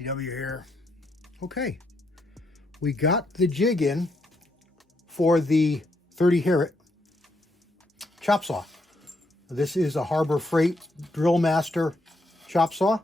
CW here. Okay, we got the jig in for the 30 Herrett chop saw. This is a Harbor Freight Drill Master chop saw.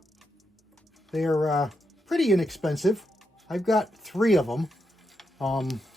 They're pretty inexpensive. I've got 3 of them.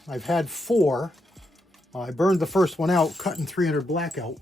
I've had 4. I burned the first one out, cutting 300 blackout.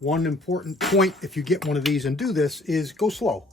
One important point if you get one of these and do this is go slow.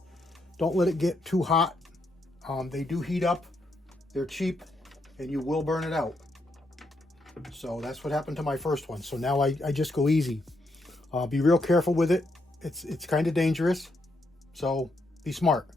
Don't let it get too hot. They do heat up. They're cheap and you will burn it out. So that's what happened to my first one. So now I just go easy. Be real careful with it. It's kind of dangerous. So be smart.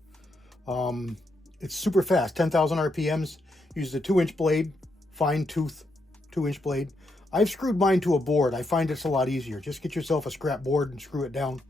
It's super fast, 10,000 RPMs. Use a 2-inch blade, fine tooth 2-inch blade. I've screwed mine to a board. I find it's a lot easier. Just get yourself a scrap board and screw it down.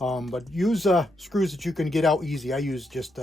But use screws that you can get out easy. I use just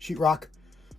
sheetrock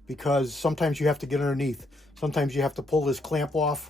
because sometimes you have to get underneath. Sometimes you have to pull this clamp off.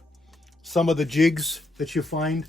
Some of the jigs that you find,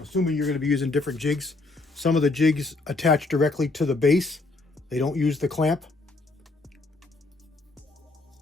assuming you're going to be using different jigs, some of the jigs attach directly to the base. They don't use the clamp.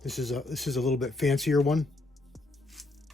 This is a little bit fancier one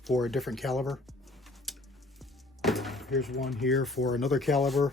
for a different caliber. Here's one here for another caliber,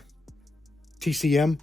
TCM.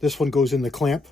This one goes in the clamp.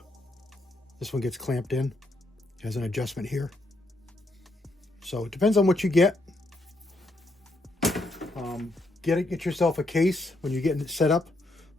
This one gets clamped in. Has an adjustment here. So it depends on what you get. Get yourself a case when you're getting it set up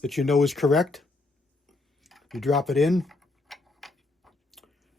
that you know is correct. You drop it in,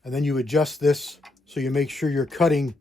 and then you adjust this so you make sure you're cutting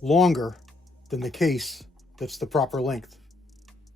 longer than the case that's the proper length,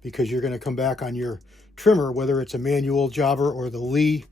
because you're going to come back on your trimmer, whether it's a manual jobber or the Lee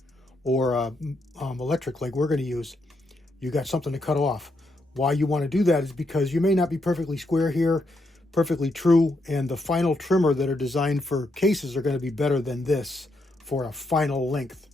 or electric like we're going to use. You got something to cut off. Why you want to do that is because you may not be perfectly square here, perfectly true, and the final trimmer that are designed for cases are going to be better than this for a final length.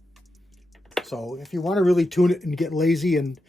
So if you want to really tune it and get lazy and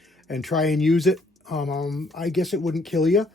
try and use it, I guess it wouldn't kill you,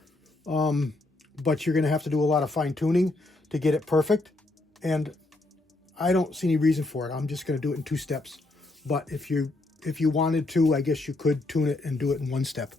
but you're going to have to do a lot of fine tuning to get it perfect, and I don't see any reason for it. I'm just going to do it in 2 steps. But if you wanted to, I guess you could tune it and do it in 1 step.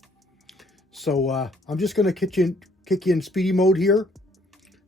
So I'm just going to kick you in speedy mode here,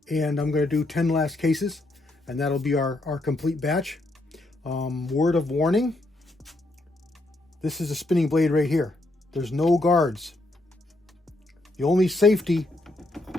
and I'm going to do 10 last cases, and that'll be our complete batch. Word of warning, this is a spinning blade right here. There's no guards. The only safety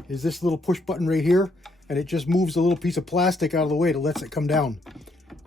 is this little push button right here, and it just moves a little piece of plastic out of the way to let it come down.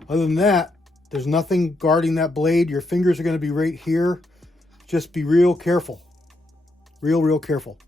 Other than that, there's nothing guarding that blade. Your fingers are going to be right here. Just be real careful. Real careful.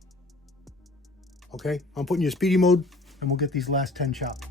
Okay, I'm putting you in speedy mode, and we'll get these last 10 chopped.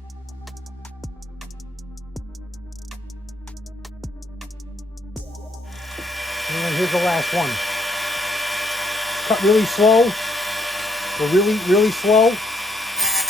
And here's the last one. Cut really slow. Go really slow.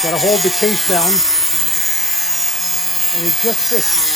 Got to hold the case down, and it just fits.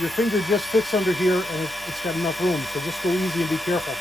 Your finger just fits under here, and it's got enough room, so just go easy and be careful.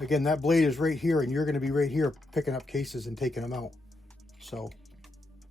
Again, that blade is right here, and you're going to be right here picking up cases and taking them out. So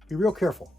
be real careful.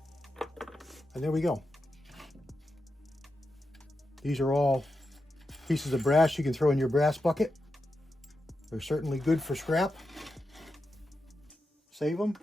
And there we go. These are all pieces of brass you can throw in your brass bucket. They're certainly good for scrap. Save them.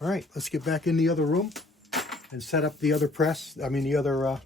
All right, let's get back in the other room and set up the other the other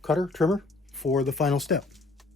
cutter, trimmer for the final step.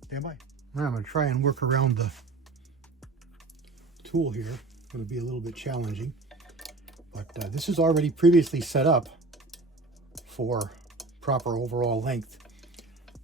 Stand by. I'm going to try and work around the tool here. It's going to be a little bit challenging, but this is already previously set up for proper overall length.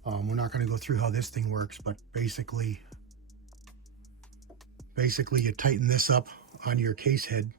We're not going to go through how this thing works, but basically you tighten this up on your case head,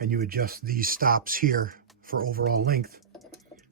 and you adjust these stops here for overall length.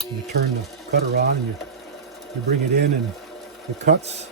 And you turn the cutter on, and you bring it in, and it cuts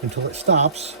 until it stops.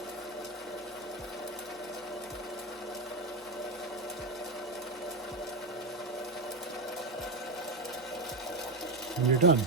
And you're done.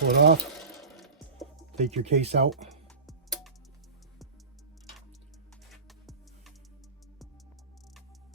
Pull it off, take your case out.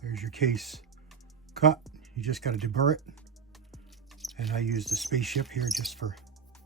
There's your case cut. You just got to deburr it. And I use the spaceship here just for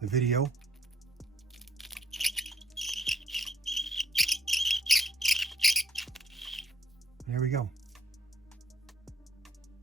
the video. There we go.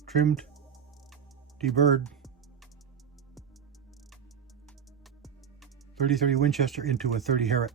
Trimmed, deburred, 30-30 Winchester into a 30 Herrett.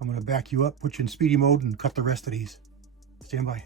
I'm going to back you up, put you in speedy mode, and cut the rest of these. Stand by.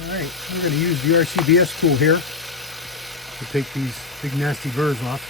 Alright, we're going to use the RCBS tool here to take these big nasty burrs off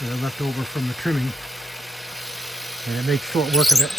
that are left over from the trimming, and it makes short work of it.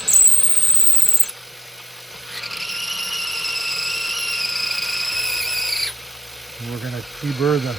And we're going to deburr the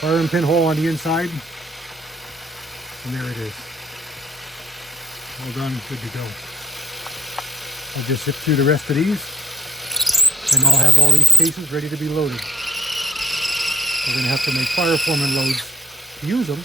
firing pin hole on the inside, and there it is. All done, good to go. I'll just zip through the rest of these, and I'll have all these cases ready to be loaded. We're going to have to make fire foreman loads to use them,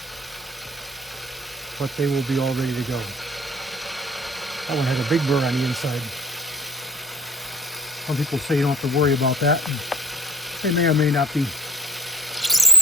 but they will be all ready to go. That one had a big burr on the inside. Some people say you don't have to worry about that. And they may or may not be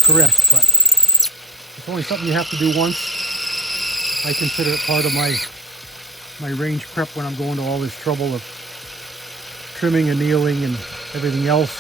correct, but it's only something you have to do once. I consider it part of my range prep when I'm going to all this trouble of trimming, annealing, and everything else.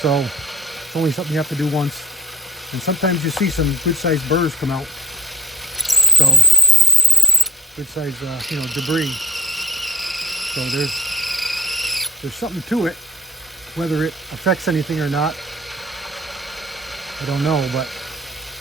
So it's only something you have to do once, and sometimes you see some good-sized burrs come out. So good-sized, debris. So there's something to it. Whether it affects anything or not, I don't know, but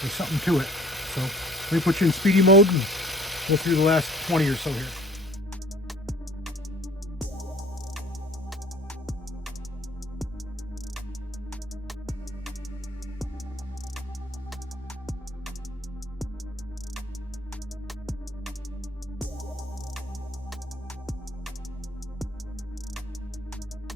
there's something to it. So let me put you in speedy mode and go through the last 20 or so here.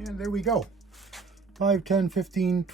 And there we go. 5, 10, 15,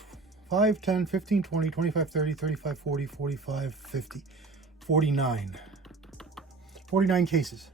5, 10, 15, 20, 25, 30, 35, 40, 45, 50, 49. 49 cases.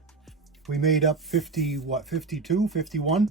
We made up 52, 51.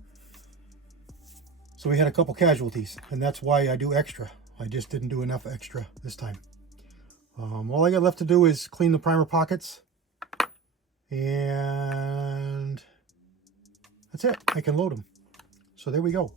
So we had a couple casualties, and that's why I do extra. I just didn't do enough extra this time. All I got left to do is clean the primer pockets, and that's it. I can load them. So there we go.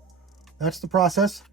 That's the process.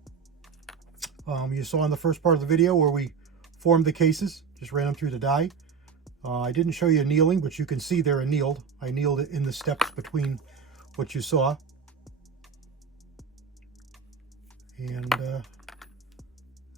You saw in the first part of the video where we formed the cases, just ran them through the die. I didn't show you annealing, but you can see they're annealed. I annealed it in the steps between what you saw. And then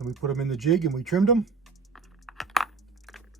we put them in the jig and we trimmed them.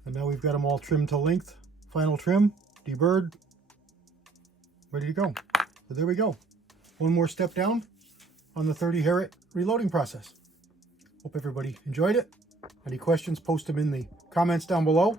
And now we've got them all trimmed to length. Final trim, deburred, ready to go. So there we go. One more step down on the 30 Herrett reloading process. Hope everybody enjoyed it. Any questions, post them in the comments down below.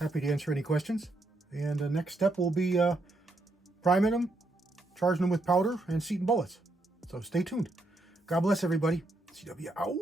Happy to answer any questions. And the next step will be priming them, charging them with powder, and seating bullets. So stay tuned. God bless everybody. CW out.